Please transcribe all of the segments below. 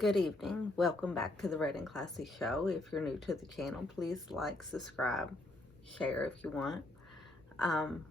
Good evening. Welcome back to the Red and Classy Show. If you're new to the channel, please like, subscribe, share if you want. Um,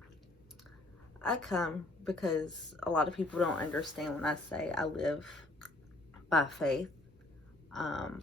I come because a lot of people don't understand when I say I live by faith. Um,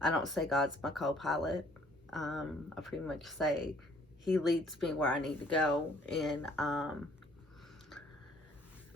I don't say God's my co-pilot. I pretty much say He leads me where I need to go, and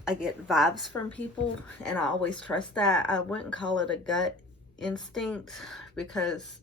I get vibes from people, and I always trust that. I wouldn't call it a gut instinct because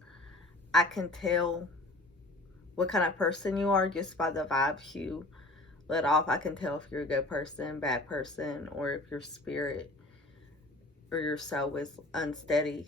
I can tell what kind of person you are just by the vibes you let off. I can tell if you're a good person, bad person, or if your spirit or your soul is unsteady,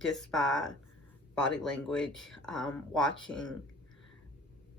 just by body language, watching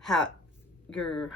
how your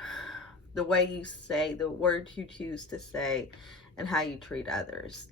the way you say, the words you choose to say, and how you treat others.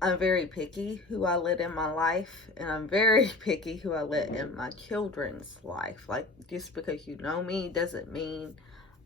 I'm very picky who I let in my life, and I'm very picky who I let in my children's life. Like, just because you know me doesn't mean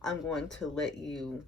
I'm going to let you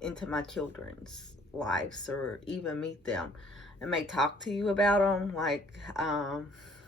into my children's lives or even meet them. I may talk to you about them, like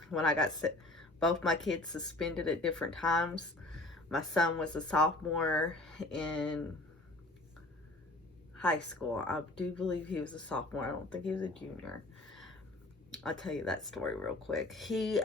when I got both my kids suspended at different times. My son was a sophomore in high school. I do believe he was a sophomore. I don't think he was a junior. I'll tell you that story real quick. He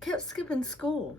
kept skipping school.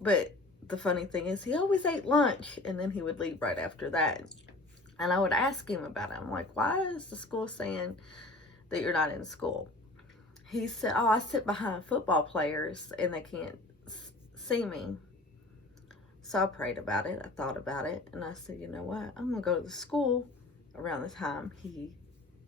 But the funny thing is he always ate lunch and then he would leave right after that. And I would ask him about it. I'm like, why is the school saying that you're not in school? He said, oh, I sit behind football players and they can't see me. So I prayed about it. I thought about it. And I said, you know what? I'm going to go to the school around the time he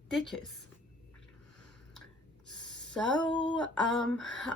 ditches. So I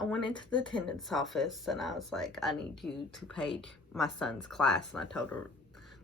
went into the attendance office and I was like, I need you to page my son's class. And I told her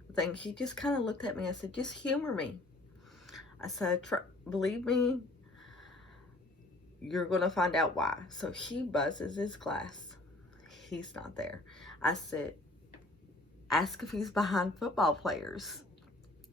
the thing. She just kind of looked at me. I said, just humor me. I said, believe me, you're going to find out why. So she buzzes his class. He's not there. I said, ask if he's behind football players.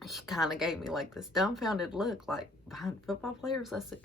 She kind of gave me like this dumbfounded look, like, behind football players? I said,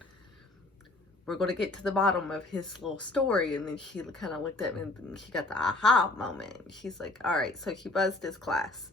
we're going to get to the bottom of his little story. And then she kind of looked at me and she got the aha moment. She's like, all right. So she buzzed his class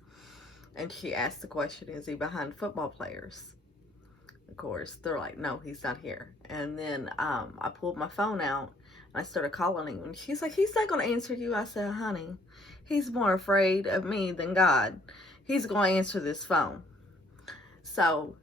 and she asked the question, is he behind football players? Of course, they're like, no, he's not here. And then I pulled my phone out and I started calling him. And she's like, he's not going to answer you. I said, honey, he's more afraid of me than God. He's going to answer this phone. So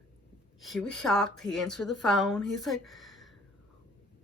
she was shocked. He answered the phone. He's like,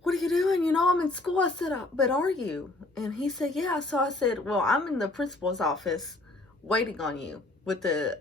what are you doing? You know, I'm in school. I said, but are you? And he said, yeah. So I said, well, I'm in the principal's office waiting on you with the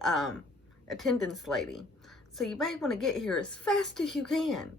attendance lady. So you may want to get here as fast as you can.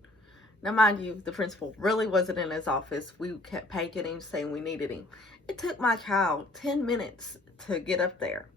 Now, mind you, the principal really wasn't in his office. We kept paging him saying we needed him. It took my child 10 minutes to get up there.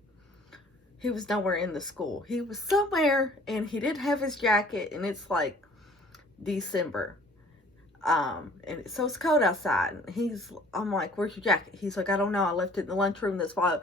He was nowhere in the school. He was somewhere and he didn't have his jacket, and it's like December. And so it's cold outside. I'm like, where's your jacket? He's like, I don't know. I left it in the lunchroom. That's why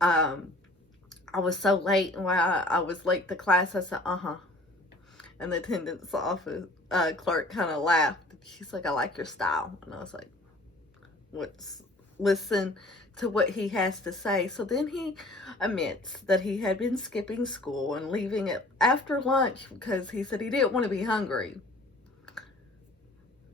I was so late. And why I was late to class. I said, uh-huh. And the attendance office clerk kind of laughed. She's like, I like your style. And I was like, listen to what he has to say. So then he admits that he had been skipping school and leaving it after lunch because he said he didn't want to be hungry.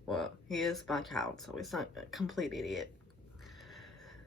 Well, he is my child, so he's not a complete idiot.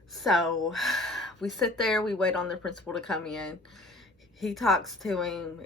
So we sit there, we wait on the principal to come in. He talks to him,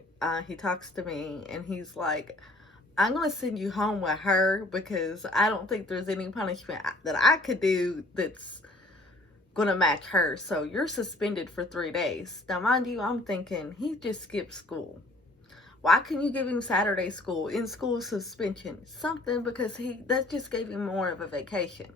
he talks to me, and he's like, I'm going to send you home with her because I don't think there's any punishment that I could do that's going to match her. So you're suspended for 3 days. Now, mind you, I'm thinking he just skipped school. Why couldn't you give him Saturday school, in school suspension, something, because that just gave him more of a vacation.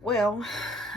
Well,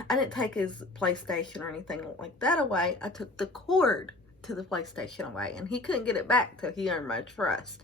I didn't take his PlayStation or anything like that away. I took the cord to the PlayStation away, and he couldn't get it back till he earned my trust.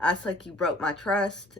I was like, you broke my trust,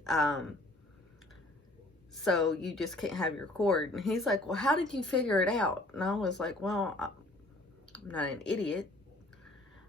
so you just can't have your cord. And he's like, well, how did you figure it out? And I was like, well, I'm not an idiot.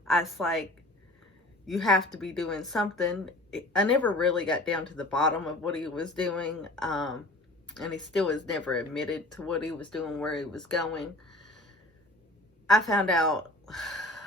I was like, you have to be doing something. I never really got down to the bottom of what he was doing, and he still has never admitted to what he was doing, where he was going. I found out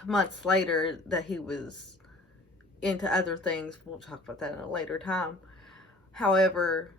months later that he was into other things. We'll talk about that in a later time. However,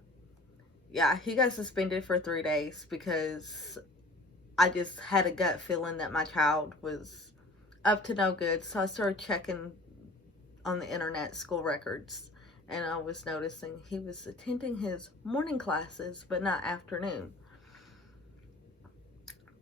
yeah, he got suspended for 3 days because I just had a gut feeling that my child was up to no good. So I started checking on the internet school records, and I was noticing he was attending his morning classes but not afternoon.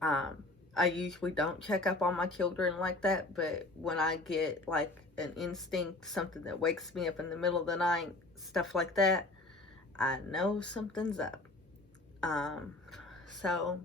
um, I usually don't check up on my children like that, but when I get like an instinct, something that wakes me up in the middle of the night, stuff like that, I know something's up. So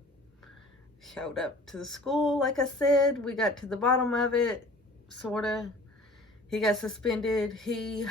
showed up to the school, like I said, we got to the bottom of it, sorta. He got suspended. He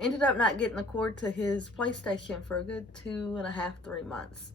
ended up not getting the cord to his PlayStation for a good 2.5, 3 months,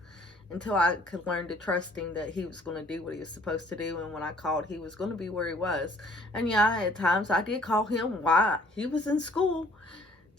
until I could learn to trust him that he was going to do what he was supposed to do. And when I called, he was going to be where he was. And yeah, at times I did call him while he was in school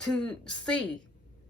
to see.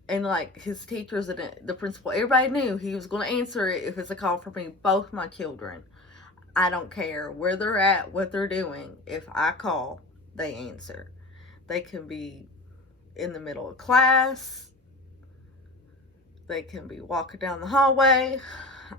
And like his teachers and the principal, everybody knew he was going to answer it if it's a call from me. Both my children, I don't care where they're at, what they're doing. If I call, they answer. They can be in the middle of class, they can be walking down the hallway.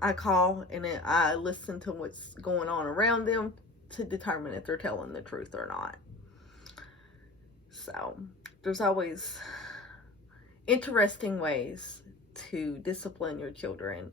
I call and then I listen to what's going on around them to determine if they're telling the truth or not. So there's always interesting ways to discipline your children.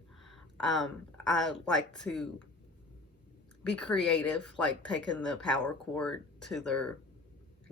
I like to be creative, like taking the power cord to their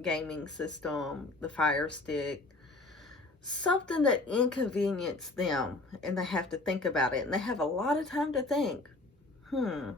gaming system, the Fire Stick, something that inconveniences them, and they have to think about it, and they have a lot of time to think. And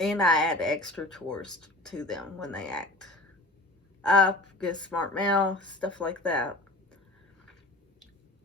I add extra chores to them when they act up, get smart mail, stuff like that.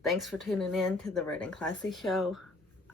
Thanks for tuning in to the Red and Classy Show.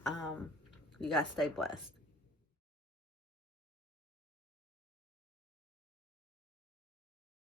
You guys stay blessed.